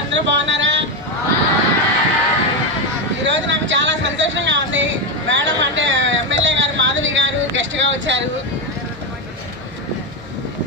అందరూ బాగున్నారా? ఈరోజు నాకు చాలా సంతోషంగా ఉంది. మేడం అంటే ఎమ్మెల్యే గారు మాధవి గారు గెస్ట్గా వచ్చారు.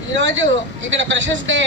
ఈరోజు ఇక్కడ ఫ్రెషర్స్ డే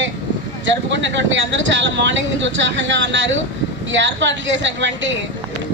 జరుపుకుంటున్నటువంటి మీ అందరూ చాలా మార్నింగ్ నుంచి ఉత్సాహంగా ఉన్నారు. ఈ ఏర్పాట్లు చేసినటువంటి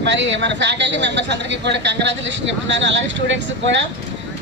మరి మన ఫ్యాకల్టీ మెంబర్స్ అందరికీ కూడా కంగ్రాచులేషన్ చెప్తున్నాను, అలాగే స్టూడెంట్స్కి కూడా.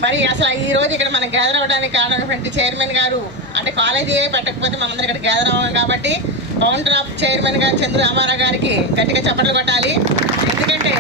మరి అసలు ఈరోజు ఇక్కడ మనం గ్యాదర్ అవ్వడానికి కారణమైనటువంటి చైర్మన్ గారు, అంటే కాలేజీ పెట్టకపోతే మనందరం ఇక్కడ గ్యాదర్ అవ్వం కాబట్టి కౌంటర్ ఆఫ్ చైర్మన్ గారు చంద్ర రామారావు గారికి గట్టిగా చప్పట్లు కొట్టాలి. ఎందుకంటే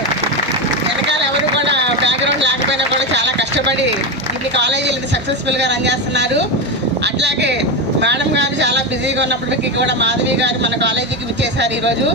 వెనకాల ఎవరు కూడా బ్యాక్గ్రౌండ్ లేకపోయినా కూడా చాలా కష్టపడి ఇన్ని కాలేజీలు సక్సెస్ఫుల్గా రన్ చేస్తున్నారు. అట్లాగే మేడం గారు చాలా బిజీగా ఉన్నప్పటికీ కూడా మాధవి గారు మన కాలేజీకి విచ్చేశారు ఈరోజు.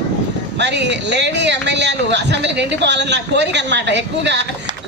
మరి లేడీ ఎమ్మెల్యేలు అసెంబ్లీ నిండిపోవాలని నా కోరిక అనమాట. ఎక్కువగా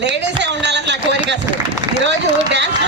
లేడీసే ఉండాలని నా కోరిక. అసలు ఈరోజు డ్యాన్స్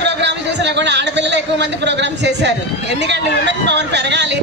ప్రోగ్రామ్లు చూసినా కూడా ఆడపిల్లలు ఎక్కువ మంది ప్రోగ్రామ్స్ చేశారు. ఎందుకంటే ఉమెన్ పవర్ పెరగాలి.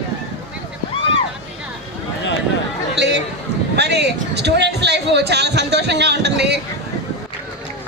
మరి స్టూడెంట్స్ లైఫ్ చాలా సంతోషంగా ఉంటుంది.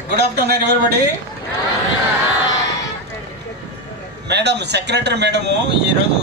Good afternoon everybody. Madam secretary madam ఈరోజు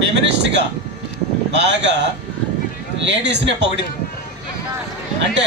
ఫెమినిస్ట్గా బాగా లేడీస్నే పొగిడింది. అంటే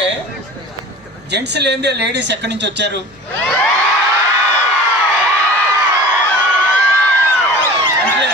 జెంట్స్ లేనిదే లేడీస్ ఎక్కడి నుంచి వచ్చారు? అంటే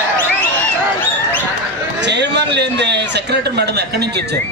చైర్మన్ లేనిదే సెక్రటరీ మేడం ఎక్కడి నుంచి వచ్చారు?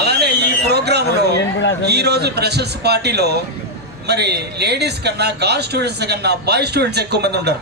అలానే ఈ ప్రోగ్రాంలో ఈరోజు ఫ్రెషర్స్ పార్టీలో మరి లేడీస్ కన్నా గర్ల్ స్టూడెంట్స్ కన్నా బాయ్ స్టూడెంట్స్ ఎక్కువ మంది ఉంటారు.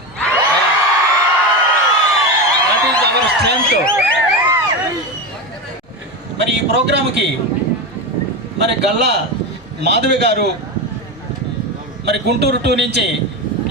That is our strength. మరి ఈ ప్రోగ్రాంకి మరి గల్లా మాధవి గారు మరి గుంటూరు 2 నుంచి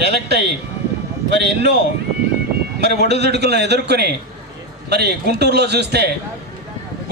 ఎలక్ట్ అయ్యి మరి ఎన్నో మరి ఒడిదుడుకులను ఎదుర్కొని మరి గుంటూరులో చూస్తే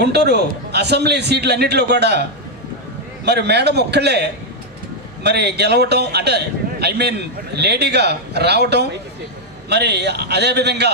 గుంటూరు అసెంబ్లీ సీట్లన్నింటిలో కూడా మరి మేడం ఒక్కళ్ళే మరి గెలవటం, అంటే లేడీగా రావటం, మరి అదేవిధంగా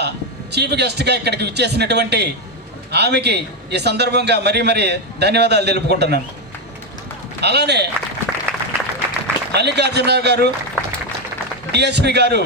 చీఫ్ గెస్ట్గా ఇక్కడికి విచ్చేసినటువంటి ఆమెకి ఈ సందర్భంగా మరీ ధన్యవాదాలు తెలుపుకుంటున్నాను. అలానే మల్లికార్జునరావు గారు డిఎస్పి గారు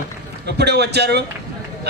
ఇప్పుడే వచ్చారు.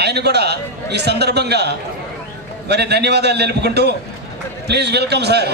ఆయన కూడా ఈ సందర్భంగా మరి ధన్యవాదాలు తెలుపుకుంటూ ప్లీజ్ వెల్కమ్ సార్.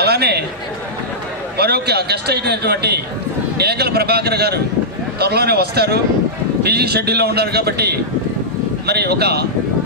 అలానే మరొక గెస్ట్ అయినటువంటి డేగల ప్రభాకర్ గారు త్వరలోనే వస్తారు. బిజీ షెడ్యూల్లో ఉన్నారు కాబట్టి మరి ఒక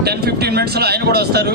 10-15 మినిట్స్లో ఆయన కూడా వస్తారు.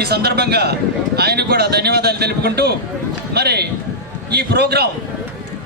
ఈ సందర్భంగా ఆయన కూడా ధన్యవాదాలు తెలుపుకుంటూ మరి ఈ ప్రోగ్రాం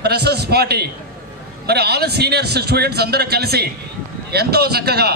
ఫ్రెషర్స్ పార్టీ మరి ఆల్ సీనియర్స్ స్టూడెంట్స్ అందరూ కలిసి ఎంతో చక్కగా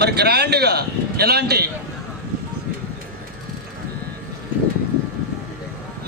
మరి గ్రాండ్గా ఎలాంటి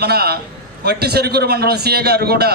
మన వట్టి చెరుకూరు మండలం సిఏ గారు కూడా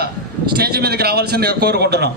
స్టేజ్ మీదకి రావాల్సిందిగా కోరుకుంటున్నాం.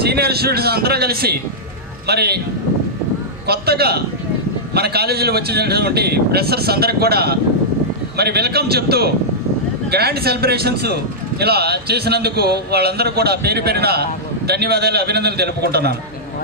సీనియర్ స్టూడెంట్స్ అందరూ కలిసి మరి కొత్తగా మన కాలేజీలో వచ్చినటువంటి ఫ్రెషర్స్ అందరికి కూడా మరి వెల్కమ్ చెప్తూ గ్రాండ్ సెలబ్రేషన్స్ ఇలా చేసినందుకు వాళ్ళందరూ కూడా పేరు పేరున ధన్యవాదాలు, అభినందనలు తెలుపుకుంటున్నాను.